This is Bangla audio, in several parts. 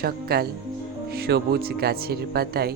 সকাল সকাল সবুজ গাছের পাতায়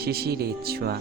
শিশিরের ছোঁয়া,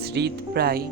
স্মৃত প্রায়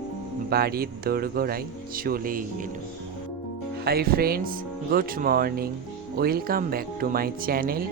বাড়ির দোরগোড়ায় চলেই এলো। Hi friends, good morning, welcome back to my channel.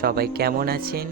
সবাই কেমন আছেন?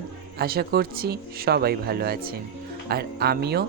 আশা করছি সবাই ভালো আছেন, আর আমিও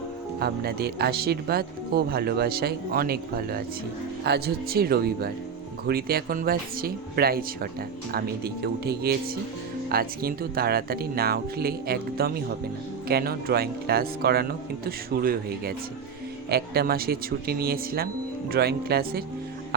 আপনাদের আশীর্বাদ ও ভালোবাসায় অনেক ভালো আছি। আজ হচ্ছে রবিবার, ঘড়িতে এখন বাজছে প্রায় 6টা। আমি এদিকে উঠে গিয়েছি। আজ কিন্তু তাড়াতাড়ি না উঠলে একদমই হবে না, কেন ড্রয়িং ক্লাস করানো কিন্তু শুরু হয়ে গেছে। একটা মাসের ছুটি নিয়েছিলাম ড্রয়িং ক্লাসের,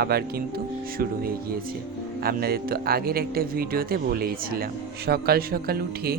আবার কিন্তু শুরু হয়ে গিয়েছে। আপনাদের তো আগের একটা ভিডিওতে বলেইছিলাম। সকাল সকাল উঠে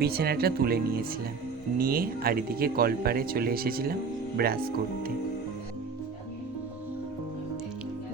বিছানাটা তুলে নিয়েছিলাম, নিয়ে আর এদিকে কলপাড়ে চলে এসেছিলাম ব্রাশ করতে।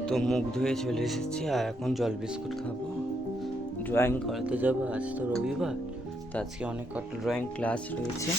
তো মুখ ধুয়ে চলে এসেছি, আর এখন জল বিস্কুট খাবো। ড্রয়িং করাতে যাবো, আজ তো রবিবার, তো আজকে অনেক কটা ড্রয়িং ক্লাস রয়েছে।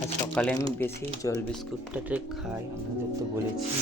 আর সকালে আমি বেশি জল বিস্কুটটাতে খাই, আপনাদের তো বলেছি।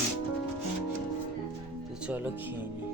তো চলো খেয়ে নিই।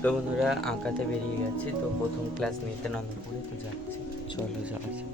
তো বন্ধুরা আঁকাতে বেরিয়ে গেছে, তো প্রথম ক্লাস নিত্যানন্দপুরে তো যাচ্ছে, চলো যাওয়া যাক।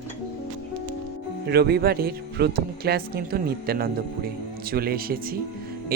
রবিবারের প্রথম ক্লাস কিন্তু নিত্যানন্দপুরে চলে এসেছি।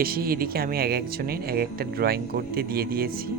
এসে এদিকে আমি এক একজনের এক একটা ড্রয়িং করতে দিয়ে দিয়েছি।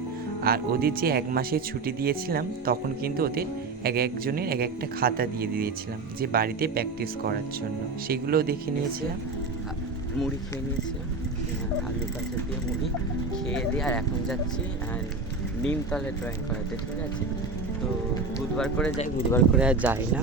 আর ওদের যে 1 মাসের ছুটি দিয়েছিলাম, তখন কিন্তু ওদের এক একজনের এক একটা খাতা দিয়ে দিয়েছিলাম যে বাড়িতে প্র্যাকটিস করার জন্য। সেগুলোও দেখে নিয়েছিলাম, মুড়ি খেয়ে নিয়েছিলাম, আলু কাঁচা দিয়ে মুড়ি খেয়ে দিয়ে। আর এখন যাচ্ছি নিমতলে ড্রয়িং করাতে, ঠিক আছে? তো বুধবার করে যাই, বুধবার করে আর যাই না।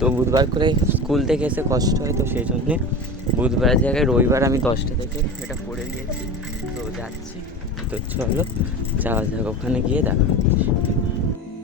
তো বুধবার করে স্কুল থেকে এসে কষ্ট হয়, তো সেই জন্যে বুধবারের জায়গায় রবিবার আমি 10টা থেকে এটা করে দিয়েছি। তো যাচ্ছি, তো চলো যাওয়া যাক, ওখানে গিয়ে দেখা।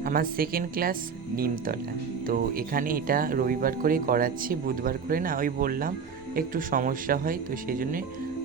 আমার সেকেন্ড ক্লাস নিমতলা। তো এখানে এটা রবিবার করে করাচ্ছি, বুধবার করে না, ওই বললাম একটু সমস্যা হয়, তো সেই জন্যে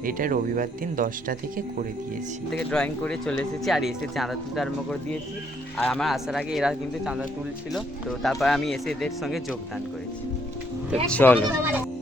এটা রবিবার দিন 10টা থেকে করে দিয়েছি। থেকে ড্রয়িং করে চলে এসেছি, আর এসে চাঁদা তুলতে আরম্ভ করে দিয়েছি। আর আমার আসার আগে এরা কিন্তু চাঁদা তুলছিল, তো তারপর আমি এসে এদের সঙ্গে যোগদান করেছি। তো চলো,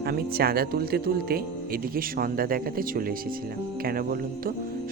আমি চাঁদা তুলতে তুলতে এদিকে সন্ধ্যা দেখাতে চলে এসেছিলাম। কেন বলুন তো,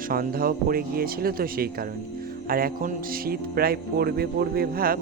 সন্ধ্যাও পড়ে গিয়েছিল, তো সেই কারণে। আর এখন শীত প্রায় পড়বে ভাব,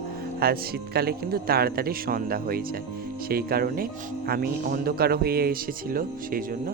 আর শীতকালে কিন্তু তাড়াতাড়ি সন্ধ্যা হয়ে যায়। সেই কারণে আমি অন্ধকারও হয়ে এসেছিল, সেই জন্য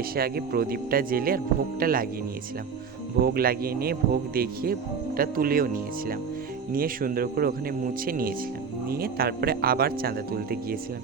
এসে আগে প্রদীপটা জেলে আর ভোগটা লাগিয়ে নিয়েছিলাম। ভোগ লাগিয়ে নিয়ে ভোগ দেখিয়ে ভোগটা তুলেও নিয়েছিলাম, নিয়ে সুন্দর করে ওখানে মুছে নিয়েছিলাম, নিয়ে তারপরে আবার চাঁদা তুলতে গিয়েছিলাম।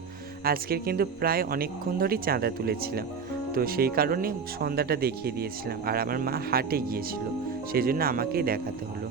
আজকের কিন্তু প্রায় অনেকক্ষণ ধরেই চাঁদা তুলেছিলাম, তো সেই কারণে সন্ধ্যাটা দেখিয়ে দিয়েছিলাম। আর আমার মা হাটে গিয়েছিল, সেই জন্য আমাকেই দেখাতে হলো।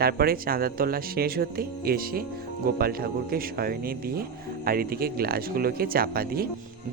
তারপরে চাঁদা তোলা শেষ হতে এসে গোপাল ঠাকুরকে শয়নে দিয়ে আর এদিকে গ্লাসগুলোকে চাপা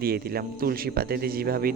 দিয়ে দিলাম, তুলসী পাতাতে যেভাবে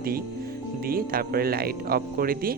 দিয়ে তারপরে লাইট অফ করে দিয়ে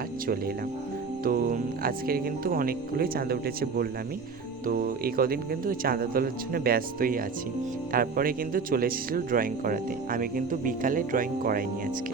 আর চলে এলাম। তো আজকের কিন্তু অনেকগুলোই চাঁদা উঠেছে বললামই, তো এই কদিন কিন্তু চাঁদা তোলার জন্য ব্যস্তই আছি। তারপরে কিন্তু চলে এসেছিল ড্রয়িং করাতে, আমি কিন্তু বিকালে ড্রয়িং করাইনি আজকে।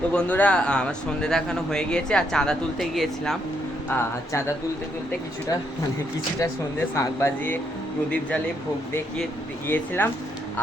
তো বন্ধুরা আমার সন্ধে দেখানো হয়ে গিয়েছে, আর চাঁদা তুলতে গিয়েছিলাম। চাঁদা তুলতে কিছুটা সন্ধে শাঁখ বাজিয়ে প্রদীপ জ্বালিয়ে ভোগ দেখিয়ে গিয়েছিলাম,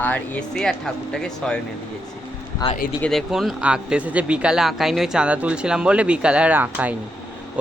আর এসে আর ঠাকুরটাকে শয়নে দিয়েছি। আর এদিকে দেখুন আঁকতে এসেছে, বিকালে আঁকাইনি, ওই চাঁদা তুলছিলাম বলে বিকালে আর আঁকাইনি,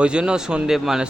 ওই জন্য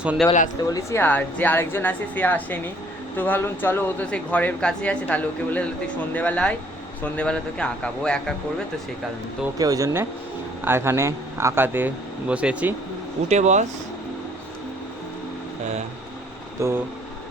সন্ধেবেলা আসতে বলেছি। আর যে আরেকজন আছে সে আসেনি, তো ভাবলাম চলো, ও তো সেই ঘরের কাছে আছে, তাহলে ওকে বলে তুই সন্ধেবেলা তোকে আঁকাবো, একা করবে, তো সেই কারণে তো ওকে ওই জন্যে এখানে আঁকাতে বসেছি। উঠে বস। হ্যাঁ, তো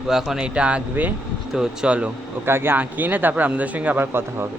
ও এখন এটা আঁকবে, তো চলো ওকে আগে আঁকিয়ে নে, তারপর আপনাদের সঙ্গে আবার কথা হবে।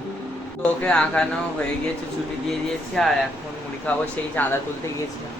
তো ওকে আঁকানো হয়ে গিয়েছে, ছুটি দিয়ে দিয়েছি, আর এখন মুড়ি খাবো। সেই চাঁদা তুলতে গিয়েছিলাম,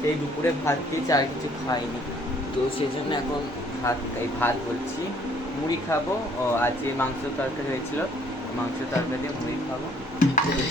সেই দুপুরে ভাত খেয়েছি, আর কিছু খাইনি, তো সেই জন্য এখন ভাত বলছি, মুড়ি খাবো। ও আজকে মাংস তরকারি হয়েছিল, মাংস তরকারি দিয়ে মুড়ি খাবো।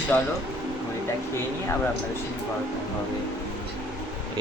চলো মুড়িটা খেয়ে নিয়ে আবার আপনাদের সঙ্গে কথা হবে।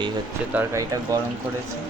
এই হচ্ছে তরকারিটা গরম করেছি।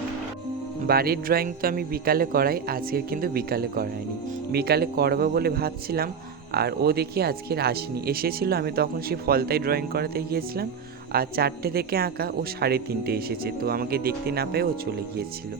বাড়ির ড্রয়িং তো আমি বিকালে করাই, আজকের কিন্তু বিকালে করাইনি, বিকালে করাবো বলে ভাবছিলাম। আর ও দেখি আজকের আসেনি, এসেছিল, আমি তখন সেই ফলতায় ড্রয়িং করাতে গিয়েছিলাম, আর 4টে থেকে আঁকা, ও 3:30 এসেছে, তো আমাকে দেখতে না পেয়ে ও চলে গিয়েছিল।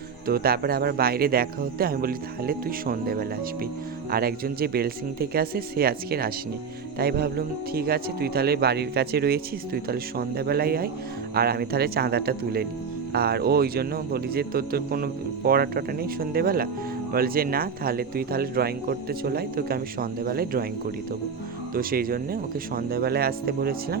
তো তারপরে আবার বাইরে দেখা হতে আমি বলি তাহলে তুই সন্ধেবেলা আসবি। আর একজন যে বেলসিং থেকে আসে সে আজকের আসেনি, তাই ভাবলাম ঠিক আছে, তুই তাহলে বাড়ির কাছে রয়েছিস, তুই তাহলে সন্ধ্যাবেলায় আয়, আর আমি তাহলে চাঁদাটা তুলে নিই। আর ও ওই জন্য বলি যে তোর কোনো পড়া টড়া নেই সন্ধেবেলা, বলে যে না তাহলে তুই তাহলে ড্রয়িং করতে চলে আয়, তোকে আমি সন্ধ্যাবেলায় ড্রয়িং করিয়ে দেবো। তো সেই জন্যে ওকে সন্ধ্যাবেলায় আসতে বলেছিলাম,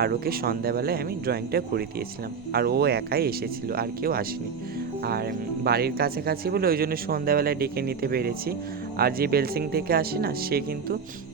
আর ওকে সন্ধ্যাবেলায় আমি ড্রয়িংটা করে দিয়েছিলাম। আর ও একাই এসেছিল, আর কেউ আসেনি। আর বাড়ির কাছাকাছি বলে ওই জন্য সন্ধ্যাবেলায় ডেকে নিতে পেরেছি। আর যে বেলসিং থেকে আসে না, সে কিন্তু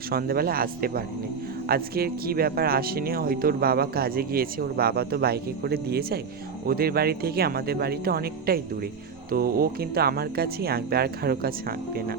সন্ধ্যাবেলায় আসতে পারেনি। আজকে কি ব্যাপার আসেনি, হয়তো ওর বাবা কাজে গিয়েছে, ওর বাবা তো বাইকে করে দিয়ে যায়। ওদের বাড়ি থেকে আমাদের বাড়িটা অনেকটাই দূরে, তো ও কিন্তু আমার কাছেই আঁকবে, আর কারো কাছে আঁকবে না।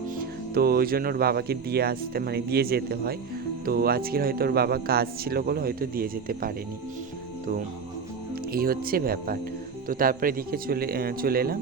তো ওই জন্য ওর বাবাকে দিয়ে আসতে মানে দিয়ে যেতে হয়। তো আজকের হয়তো ওর বাবা কাজ ছিল বলে হয়তো দিয়ে যেতে পারেনি। তো এই হচ্ছে ব্যাপার। তো তারপরে এদিকে চলে এলাম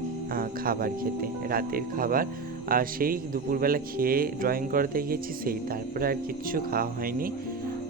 খাবার খেতে, রাতের খাবার। আর সেই দুপুরবেলা খেয়ে ড্রয়িং করাতে গিয়েছি, সেই তারপরে আর কিচ্ছু খাওয়া হয়নি।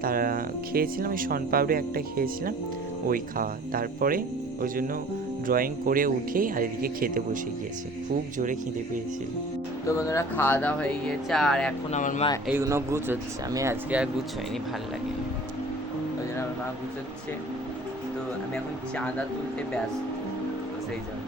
তারা খেয়েছিলাম ওই শনপাপড়ি একটা খেয়েছিলাম, ওই খাওয়া। তারপরে ওই জন্য ড্রয়িং করে উঠেই আর এদিকে খেতে বসে গিয়েছে, খুব জোরে খিদে পেয়েছিল। তো বন্ধুরা খাওয়া দাওয়া হয়ে গিয়েছে, আর এখন আমার মা এইগুলো গুছোচ্ছে। আমি আজকে আর গুছোইনি, ভাল লাগেনি, ওই জন্য আমার মা গুছোচ্ছে। তো আমি এখন চাঁদা তুলতে ব্যস্ত, তো সেই জন্য।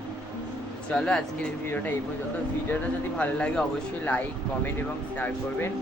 চলো আজকের এই ভিডিওটা এই পর্যন্ত। ভিডিওটা যদি ভালো লাগে অবশ্যই লাইক, কমেন্ট এবং শেয়ার করবেন।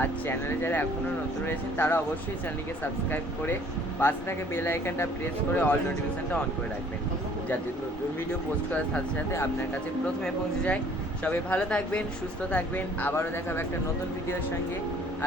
আর চ্যানেলে যারা এখনও নতুন রয়েছেন তারা অবশ্যই চ্যানেলটিকে সাবস্ক্রাইব করে পাশে থাকে বেল আইকনটা প্রেস করে অল নোটিফিকেশানটা অন করে রাখবেন, যাতে নতুন ভিডিও পোস্ট করার সাথে সাথে আপনার কাছে প্রথমে পৌঁছে যায়। সবাই ভালো থাকবেন, সুস্থ থাকবেন, আবারও দেখাবে একটা নতুন ভিডিওর সঙ্গে।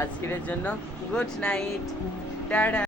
আজকের জন্য গুড নাইট, টাটা।